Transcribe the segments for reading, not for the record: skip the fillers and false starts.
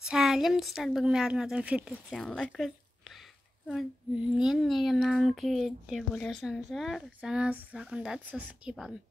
Сәлем достар, бүгін мен арнадан филдетсем олай көз. Мен неге мынаны киіп деп ойласаңыздар, санасы жақындады, сосын киіп алдым.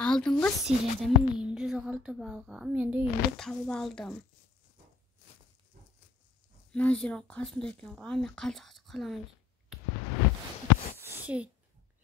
Алдыңғы серияда мен үйімді жоғалтып алғам, енді үйімді тауып алдым. Мына жердің қасында екен ғой, мен қалжақты қаламадым.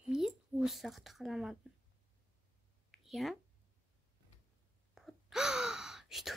Мен осы жақты қаламадым. Я? Үйді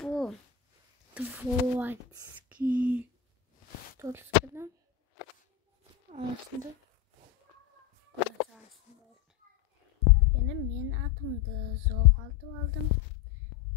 Bu Dvorski. Dvorski da. Aslında burası aslında oldu. Yani men atımды жоғалтып алдым.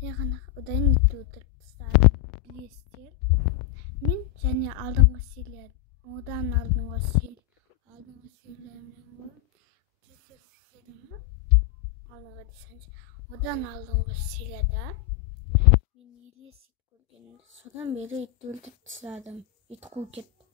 Яғни одан өтіп тастадым. Білесіздер. Мен және алдыңғы серия, одан алдыңғы серияда мен елес ит көргенімді, содан бері итті өлтіріп тастадым. Ит қуып кетті.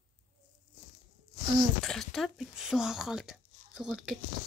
Тұрақтап ит жоғалып кетті.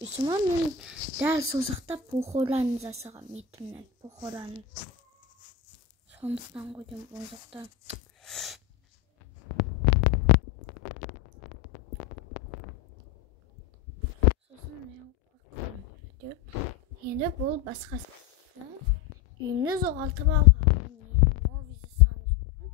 Үйсіма мен дәл сол жақта похоронын жасағам итімнен. Похоронын. Сондықтан қойдым ол жақта. Енді бұл басқасы. Үйімді жоғалтып алғам. Новизі саны жоғын.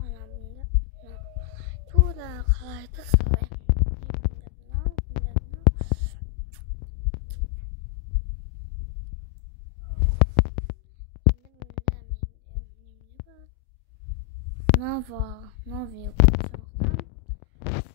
Ана бұнда. Тура қалайды солай. Новый сондықтан.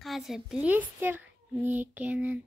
Қазір білесіздер не екенін.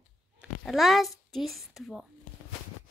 Рождество.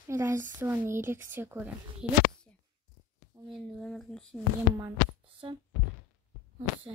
Мен Рождествоны елексе көрем. Елексе. Ол менің өмірдің үшін ең маңыздысы. Осы.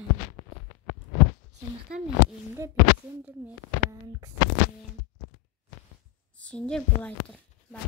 Сондықтан мен үйімді безендірмекпін кісіге. Сендер бұлай тұр. Бар.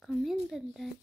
Коммен білден.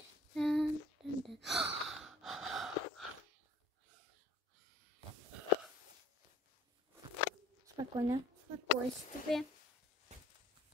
Спокойно. Спокойствие.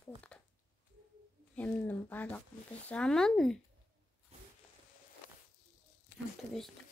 Вот. Мен барлығымды заман. Төбесінде.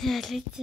Зәрет.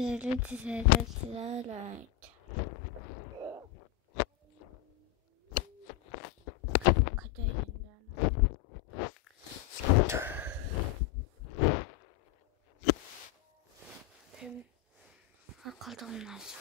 Қалдығым назы.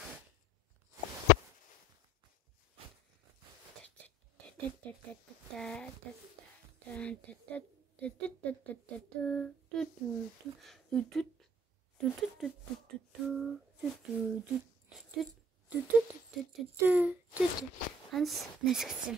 Hans, нәзіксім.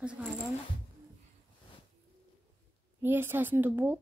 Қызғады онда. Неге сәсінді бұл?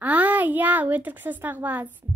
Я өтірік сөз тағбазын.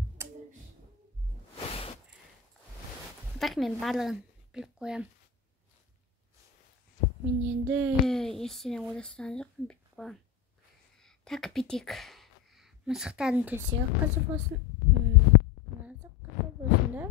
Так мен барлығын біліп қоям. Мен енді ештеңе ойластырған жоқпын, біліп қоям. Так битек. Мысықтардың төсегі қызыр болсын. Назық қызыр болсын да.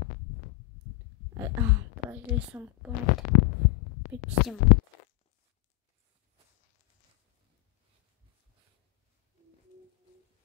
Бұра елесім болмайды. Бітпістем.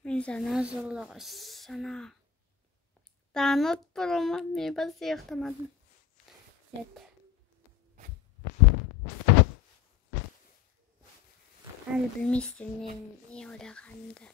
Мен сана зорлығы сана. Танып бұрыма, мен бас сияқтамадым. Зет. Әлі білмейсіздер не ойлағанымды.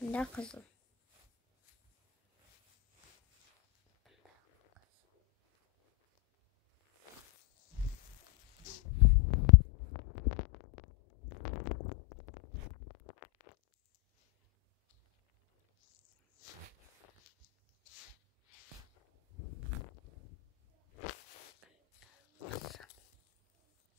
Бұнда қызыл.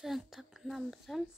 Sen takınan mısın?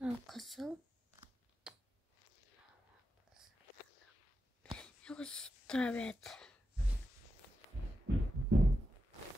Al kızıl. Yoksa travet.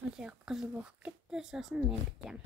Hadi kızıl bakıp gitti. Sasın ben gideceğim.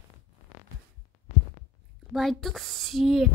Baytık si.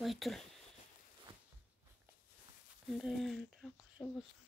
Baytıl. Şimdi kızıl olsun.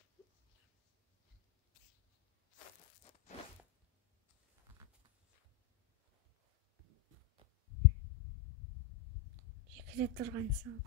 Şekilde durğansın.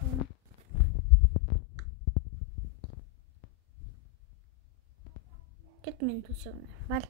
Gitmeyin tuşuna. Bal.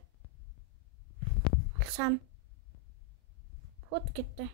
Alsam. Hot gitti.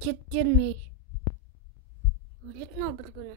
Git gelmey. Öyle ne bir günü.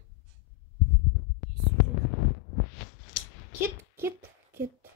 Git.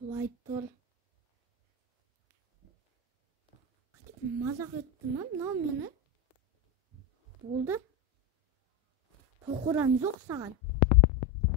Bulay dur. Mazak ettim ha. Ne meni? Buldu. Pokuran yok sağan.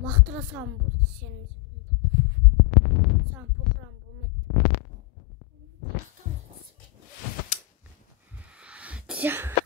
Vaqtırasam buldu senin. Sen pokuran bulmadın.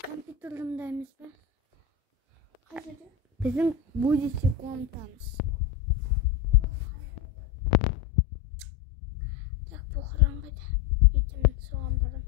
Kompüterlimdeyimiz be. Bizim budisi komutanız. Tak pokuran gidi. Gittim soğan barın.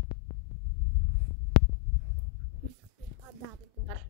Padadı var.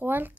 Welcome.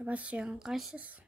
Basıyorum kaşız.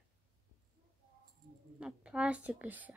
Plastik ise.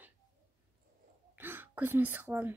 Космос хлам.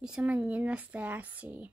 И сама не настоящий.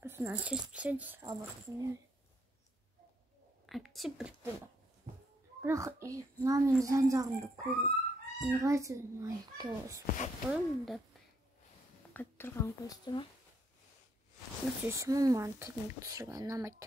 Посмотри, сейчас оборотный. Октябрь было. Бірақ мамин жан жағымды неға айтсам қойым деп қатып тұрған көзді ма? Мүсесімін маған тілін түсірген ұнамайды.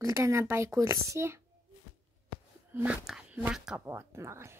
Гүлдан абай көрсе мақа болады маған.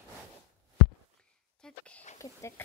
Так, кеттік.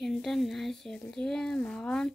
Енді мына жерде маған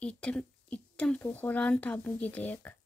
иттің поқыран табу керек.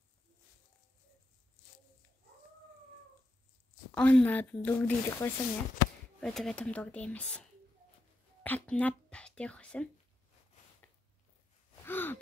Anladım. Doğru değil koysam ya. Öteki tam doğru değilmiş. Katnap diye koysam.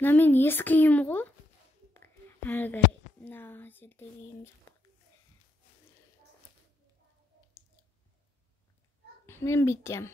Mına men eski uyum go. Әрі мына жерде киім жоқ. Мен бүйтем.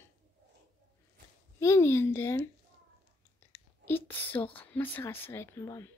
Мен енді ит соқ мысық асырайтын боламын.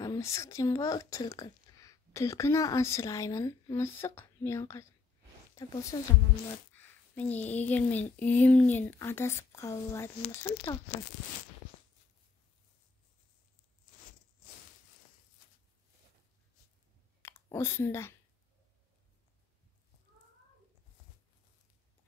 Мысық деймін ғой, түлкі. Түлкіні асыраймын. Мысық мен қасымда болса жаман болады. Міне егер мен үйімнен адасып қалатын болсам тақтан.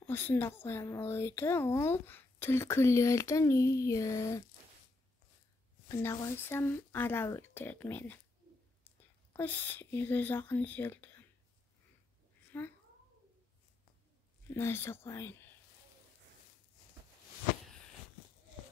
Осында қоям ол үйді. Ол түлкілердің үйі. Бұнда қойсам ара өлтіреді мені. Қош үйге жақын жерді. Нәрсе қойын.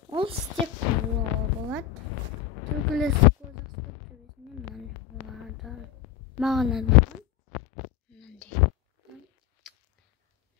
Ол степ болады. Түлкілесі қозақсы төбесінен болады. Маған адаған.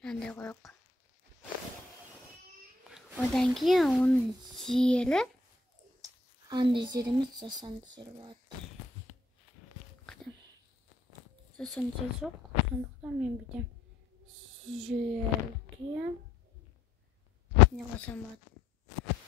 Мынандай қойық. Одан кейін оның жері андай жеріміз жасанды жер болады. Жасанды жер жоқ. Сондықтан мен бүйтем. Жерге не қойсам болады.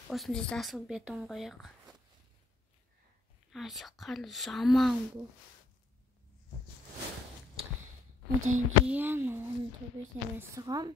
Осындай жасыл бетон қойық. Қары жаман бұл. Одан кейін оның төбесіне сығам.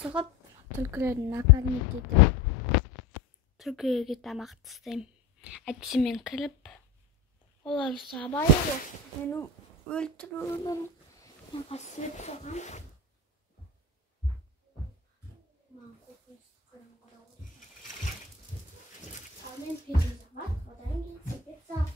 Сығып түлкілерді накормить етіп. Түлкілерге тамақ тастаймын. Әйтпесе мен кіріп, олар сабайды ғой. Мені өлтіруінің мен қасиет соғам. мен перезагат, одан кейін сепет саламын.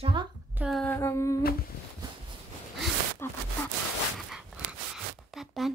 Жақтым.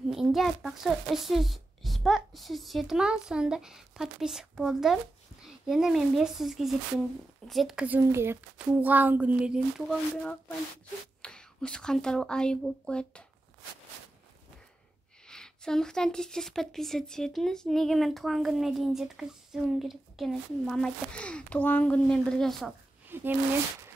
Менде айтпақшы 300 жеті ма сонда подписчик болды. Енді мен 500-ге жеткізуім керек. Туған күнмеден туған күн ақпан жеткізу. Осы қаңтар айы болып қояды. Сондықтан тез подписываться етіңіз. Неге мен туған күнме дейін жеткізуім керек екенін мама айтты. Туған күнмен бірге сол. Мен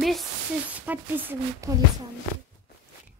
500 подписчигім төлесем.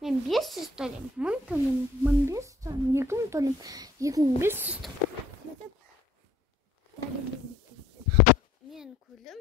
Мен 500 төлеймін, 1000 төлеймін, 1500 төлеймін, 2000 төлеймін, 2500 төлеймін. Мен көлім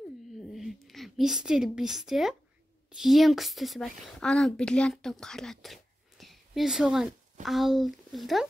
мистер бисте ең күстісі бар. Ана бриллианттың қара тұр. Мен соған алдым.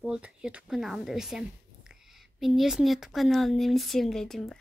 Болды, YouTube каналымды өсем. Мен несін YouTube каналын немесем дедім ба.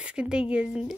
Кішкентай кезінде.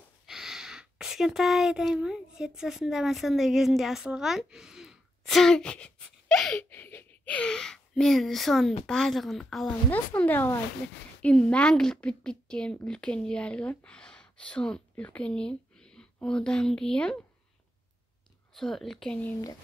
Кішкентай ма? 7 жасында ма сондай кезінде асылған. Мен соның барлығын аламын да, сондай алады. Үй мәңгілік бітпейді деген үлкен үй алған. Сол үлкен үй. Одан кейін сол үлкен үйімді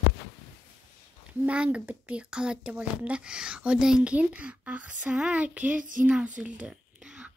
мәңгі бітпей қалады деп ойладым да. Одан кейін ақша әке жинап жүрді.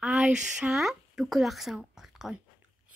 Айша бүкіл ақшаны құртқан.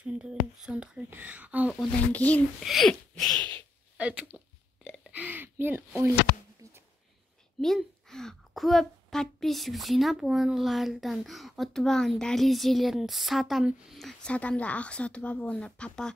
Сондықтан одан кейін мен ойладым. Мен көп подписчик жинап, олардан ұтып алған дәрежелерін сатам да ақша ұтып алып, оны папа,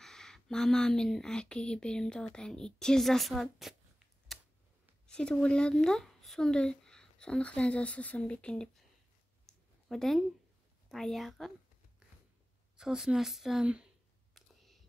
мама мен әкеге беремді, одан тез жасалады. Сөйтіп ойладым да, сондықтан жасасам бекен деп. Одан баяғы сосын астым.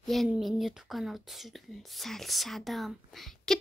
Енді мен YouTube канал түсірдім, сәл-садам. Кет,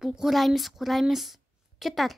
бұл қораймыз. Кет ал.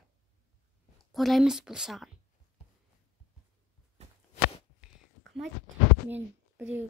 Қораймыз бұл саған. Кім айтты? Мен біреу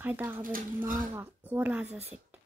қайдағы бір малға қора жасайды.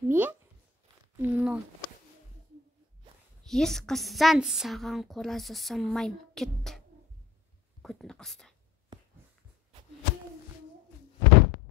Мен? Но. Ес қыссан саған қора жасамайым. Кет. Көтіні қысты.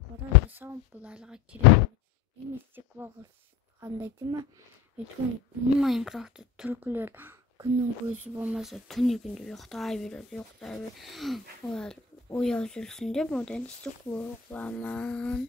Қора жасауым бұларға керек. Мен стекло қандай дейма? Өйткені Майнкрафтта түлкілер күннің көзі болмаса түнегінде ұйықтай береді. Олар ояу жүрсін деп одан стекло қыламын.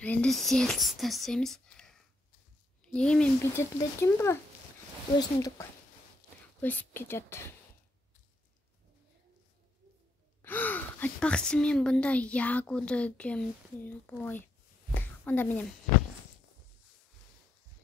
Енді зелсіз тастаймыз. Неге мен бүйтетін дедім ба? Өсімдік өсіп кетеді. Айтпақшы мен бұнда ягода кемдім бой. Онда менем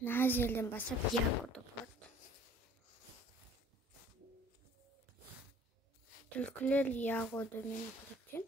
мына жерден басып ягода болады. Түлкілер ягода мені көректен.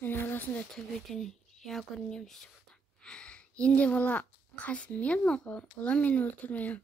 Мен арасында төбеден ягода немесе бұлда. Енді ола қасы мен оға, ола мені өлтірмейім.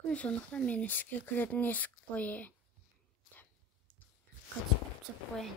Күн сондықтан мен ішке кіретін есік қойы. Қачып қойын.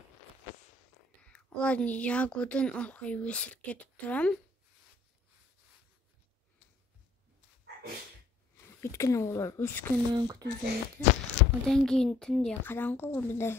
Олардың ягодан алқай өсір кетіп тұрам. Өйткені олар өскенін күтіп жүреді. Одан кейін түнде қараңғы олда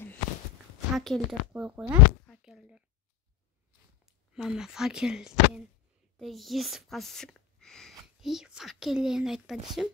факелдер қойған. Факелдер. Мама факелден де есіп қасық. Факелден айтпа десім.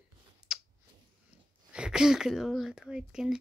Күлкіл олады өйткені.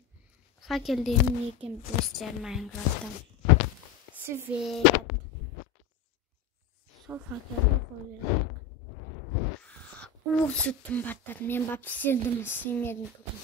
Факелден екен білістер Майнкрафттан. Свет. Сол факелді қойып. Сүттім баттар, мен бап сендім семедім бүгін.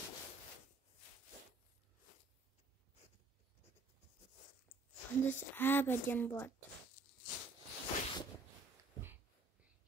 Сондас әбәден болады.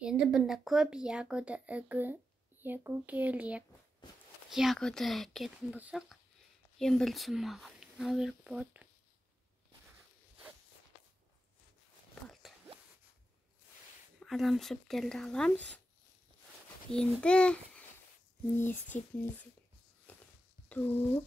Енді бұнда көп ягода егу келек. Ягода кетін болсақ, ең білсім маған. Мына керек болады. Адам сөптерді аламыз. Енді не істейтіміз? Тук.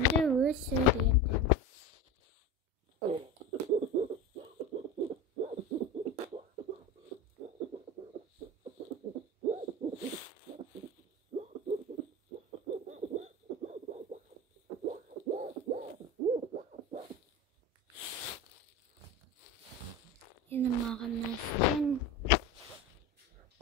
Енді өсіреді. Енді маған мәстен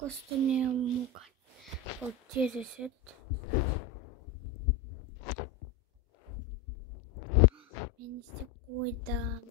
көстіне мұған ол тез өседі. Мен істеп қойдым.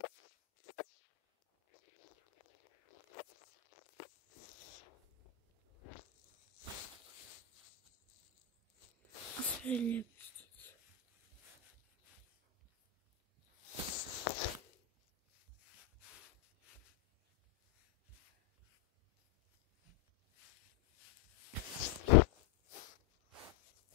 Асырылып істейді.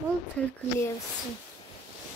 Бұл түлкілерсің.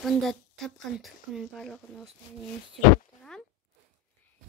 Бұнда тапқан түлкінің барлығын осылай немістеп отырам.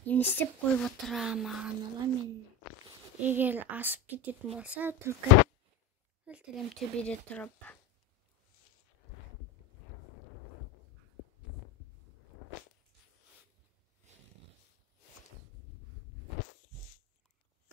Немістеп қойып отырам маған ола мен. Егер асып кететін болса, түлкі өлтірем төбеде тұрып.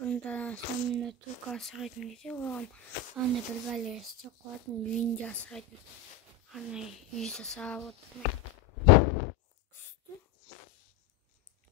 Бұнда самына түлкі асырайтын кезде оған аны бір бәле істеп қоятын, үйінде асырайтын. Арнайы үй жасап отырмын.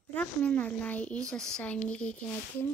Бірақ мен арнайы үй жасаймын, неге екенін айтайын.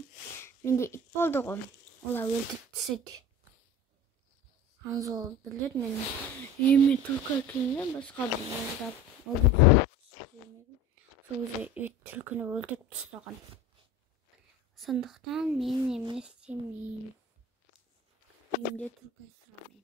Менде ит болды ғой, олар өлтіріп тастайды. Анзол біледі мен үйіме түлкі әкелгенде басқа бір ойлап сол кезде ит түлкіні өлтіріп тастаған. Сондықтан мен неме істемеймін. Үйімде түлкі асырамын.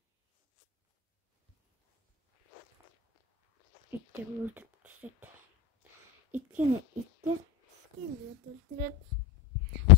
Иттер өлтіріп тастайды. Өйткені иттер скелет өлтіреді,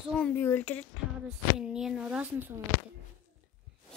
зомби өлтіреді, тағы да сен нені ұрасың соны өлтіреді.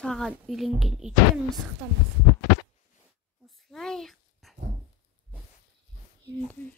Саған үйленген иттер мысықтан басқа. Осылай. Енді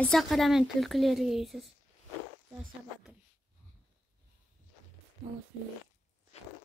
айса қарамен түлкілерге үйсіз жасап атым. Осындай.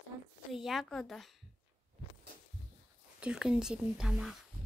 Жарты ягода. Түлкінің жейтін тамағы.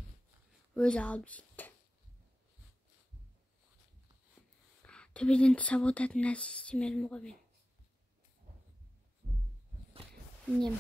Өзі алып жейді. Төбеден тысап отыратын нәрсе істемедім ғой мен. Нем.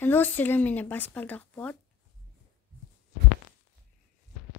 Енді осы сөйлемені баспалдақ болады.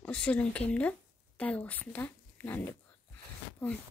Осы сөйлемкемді дәл осында мынандай болады.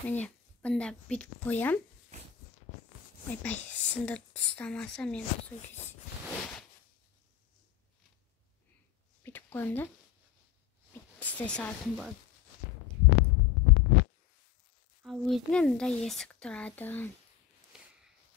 Міне бұнда бүйтіп қоям. Айбай, сындырып тастамаса мен сол кезде бүйтіп қоям да бүйтіп тастай салатын болады. Ал өзінен мында есік тұрады.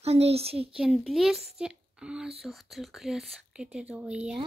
Қандай есік екенін білесіздер? Жоқ, түлкілер шығып кетеді ғой, иә?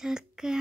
Түлкі,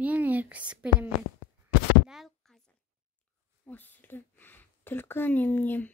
мен эксперимент. Дәл қазір. Осы түлкі немнем.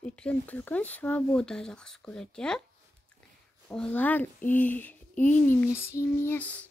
Өйткен түлкі свобода жақсы көреді, иә? Олар үй немнесі емес.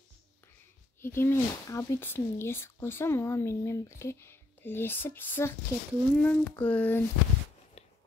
Егер мен абитісін есік қойсам, олар менімен бірге тілесіп сырт кетуі мүмкін.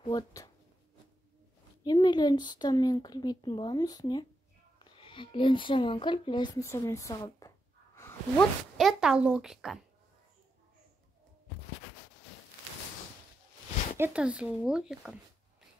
Вот. Неме ленсімен күлмейтін боламыз, не? Ленсімен күліп, ленсімен сығып. Вот это логика. Это логика.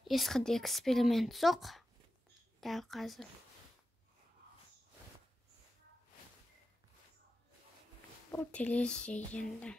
Ешқандай эксперимент жоқ. Дәл қазір. Бұл терезе енді.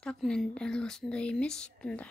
Так, мен дәл осында емес, бұнда.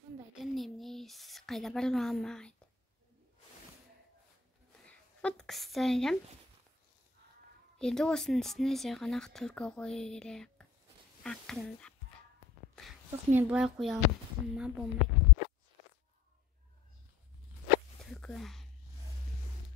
Бұндайдан немес қайда бармамайды. Вот, кстати, енді осының үстіне жерғанақ түлкі қою керек. Ақырындап. Жоқ, мен бұлай қоялма болмайды. Түлкі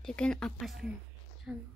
деген апасын жануар.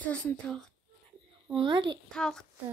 Сосын тауық. Олар тауықты.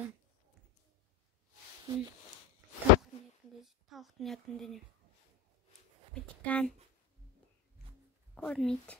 Тауықтың етінде не? Біткен. Görmeydi.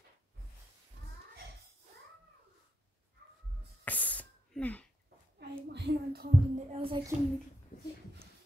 Kız. Ne? Aynen doğum günde Elsa kimlik.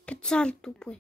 Kıtsal topu.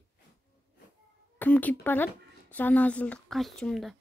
Kim kip barat? Zanazılık kaçımda.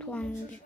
Tuğan günde.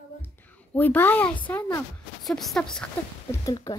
Ой, бай, Айсанов. Söp stop sıktı. Bitilki.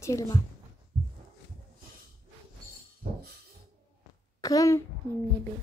Telma. Kim? Ne bil.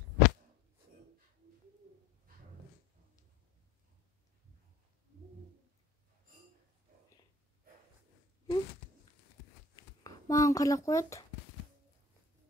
Mağan kala koyat.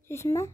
Sesime?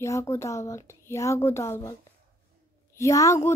Ягод albaldı. Ягод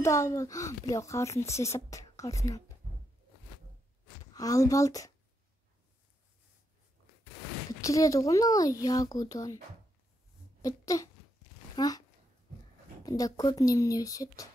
albaldı. Biliyor, kalsın ses yaptı. Kalsın yaptı. Albaldı. Bitiredi ona Ягодан. Bitti. Ha? Ben de köp nemli ösüt.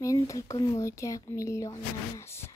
Benim tülküm ötecek milyonlar nasıl.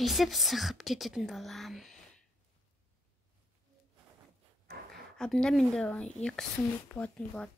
Esip sıkıp ketedin balam. Abında mende 2 sunduk boğatın var.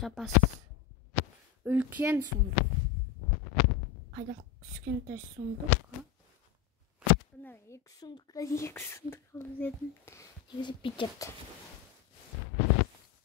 Zapas. Ülken sunduk. Kayda küşkente sunduk. Bana 2 sunduk alır dedim. Yüzü bitip.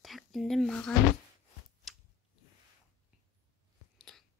Takdinde mağan.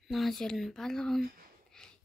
Nazelin balığın.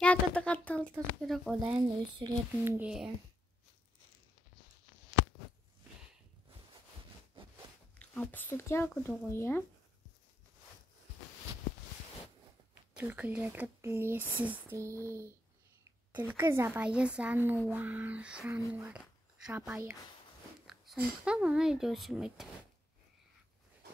Ягоды қаталтыр керек, одан өсіретінге. Алпыстық ягоды ғой, я? Түлкілерді білесіз де. Түлкі жабайы жануар. Жабайы. Сондықтан оны үйде өсірмейді.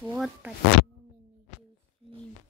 Вот, почему мен үйде өсірмеймін.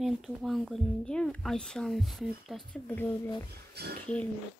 Men tuğan gününde Ayşe'nin sınıftası bileler gelmedi.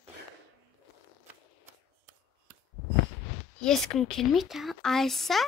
Ешкім келмейді, Айша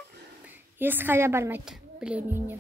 ешқайда бармайды білеудің үйіне.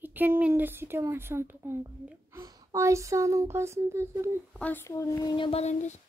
Екен мен де сөйтем Айшаның туған күнде. Айшаның қасында жүрмін, Асылудың үйіне барайын десем.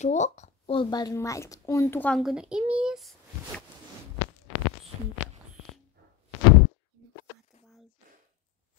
Жоқ, ол бармайды, оның туған күні емес.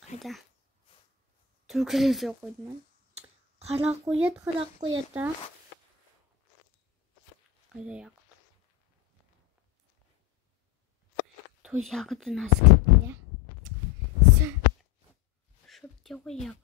Қайда? Түлкілесе қойдым мен. Қара қояд да. Қайда яғыд? Той яғыды насып кетті, я? Шөпте ғой яғыд.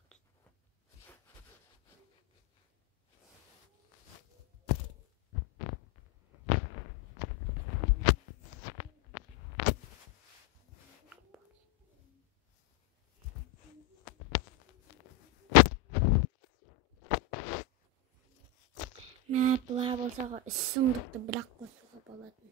Мә, бұлар болсаға сұмдықты бірақ қосуға болады.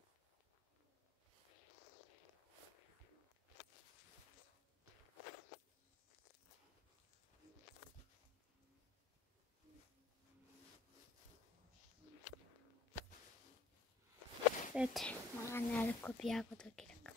Evet, mаған әлі көп ягода керек.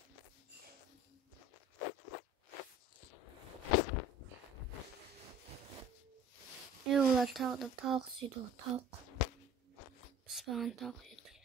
Олар тағы да тауық сүйді, тауық. Піспаған тауық еді керек.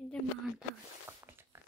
Şimdi mаған тағы да көп керек.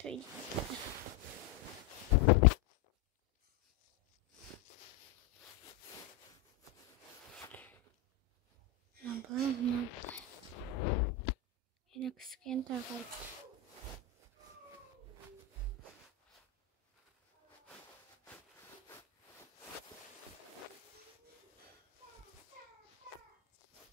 Той. Мынандай. Енді кішкентай қалды.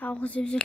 Tavuk zibzil.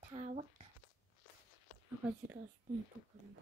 Tavuk. Ağacı rastım topladım.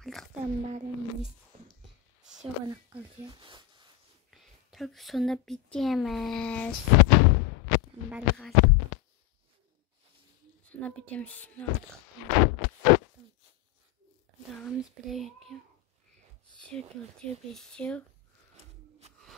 Halktan bari şey olarak kalıyor. Çok sonra bitemez. Balık aldım. Sonra bitemez. Ne aldık? Dağımız bile yetiyor. 4, 5,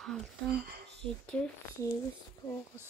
6, 7, 8, 9.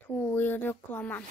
Tuğ reklamam.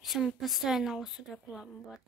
Şimdi постоянно olsa reklamı var.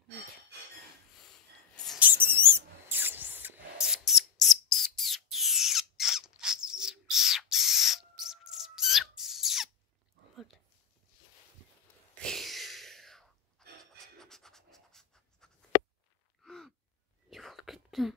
Yol gitti.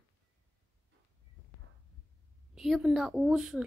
Niye bunda usul?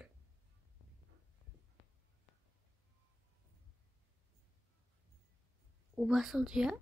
O basıldı ya.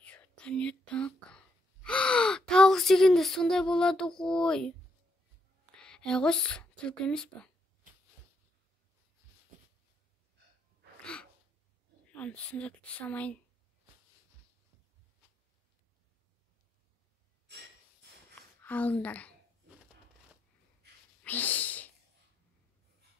Şuradan yatak. Tavuk siginde sonday boladı koy. Qo'sh, tilkimiz bu. Anısını tutamayın. Alınlar.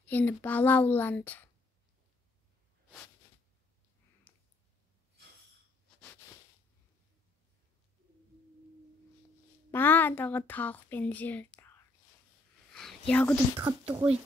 Şimdi bala ulandı. Badağı tavuk benziyor. Yağı da kaptı koy.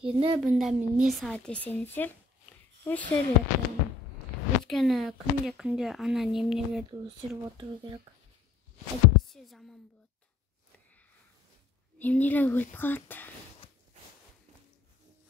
Şimdi bundan ne saat deseniz öyle yapıyorum. Өйткені күнде ана немелерді өсіріп отыру керек. Әйтпесе zaman болады. Немелер өліп қалады.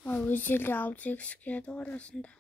Ал өздері алып жегісі келеді ғой арасында.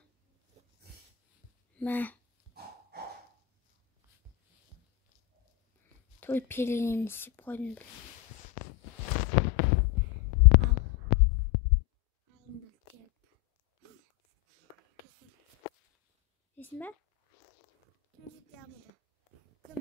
Мә. Той перенен істеп қойдым білем. Дейсің бе? Кім жете алды? Кім?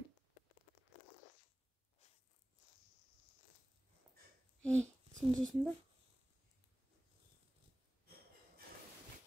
Ей, сен жейсің бе?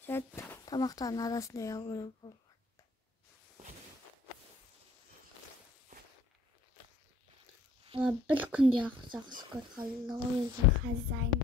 Жат, тамақтардың арасында яғылы болады. Ала бір күнде ақсақсы көт қалды ғой өзі хазайын.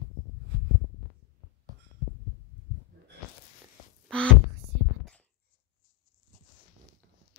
Барлық севатыр.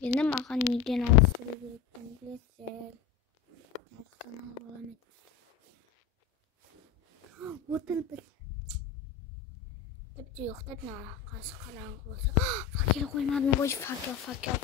Енді маған неден алыстыру керектен білесің. Алыстан алып аламын. Отыр бір. Тіпті ұйықтады қасы қараңғы болса. Факел қоймадым ғой. Факел.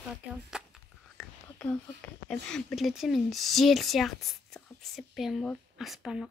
Білetse мен жел сияқты қып сеппен болып аспаны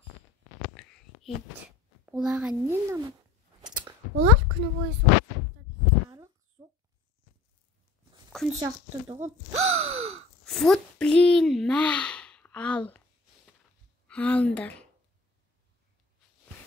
еді. Оларға не намат? Олар күні бойы соғып жарық жоқ. Күн сияқты тұрды ғой. Вот блин, мә, ал. Алыңдар.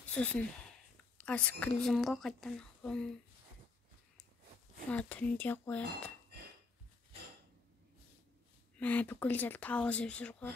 Сосын қасық кіргізім ғой қайттан. Түнде қояды. Мә, бүкіл жер тауық жеп жүр ғой.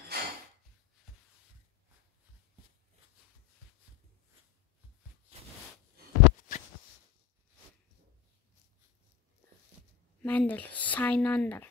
Мәнділ, сайнандар.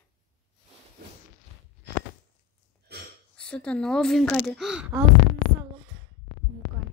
Что-то новенькое. Аузын салып. Мүмкін.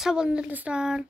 Sağ olun dostlar.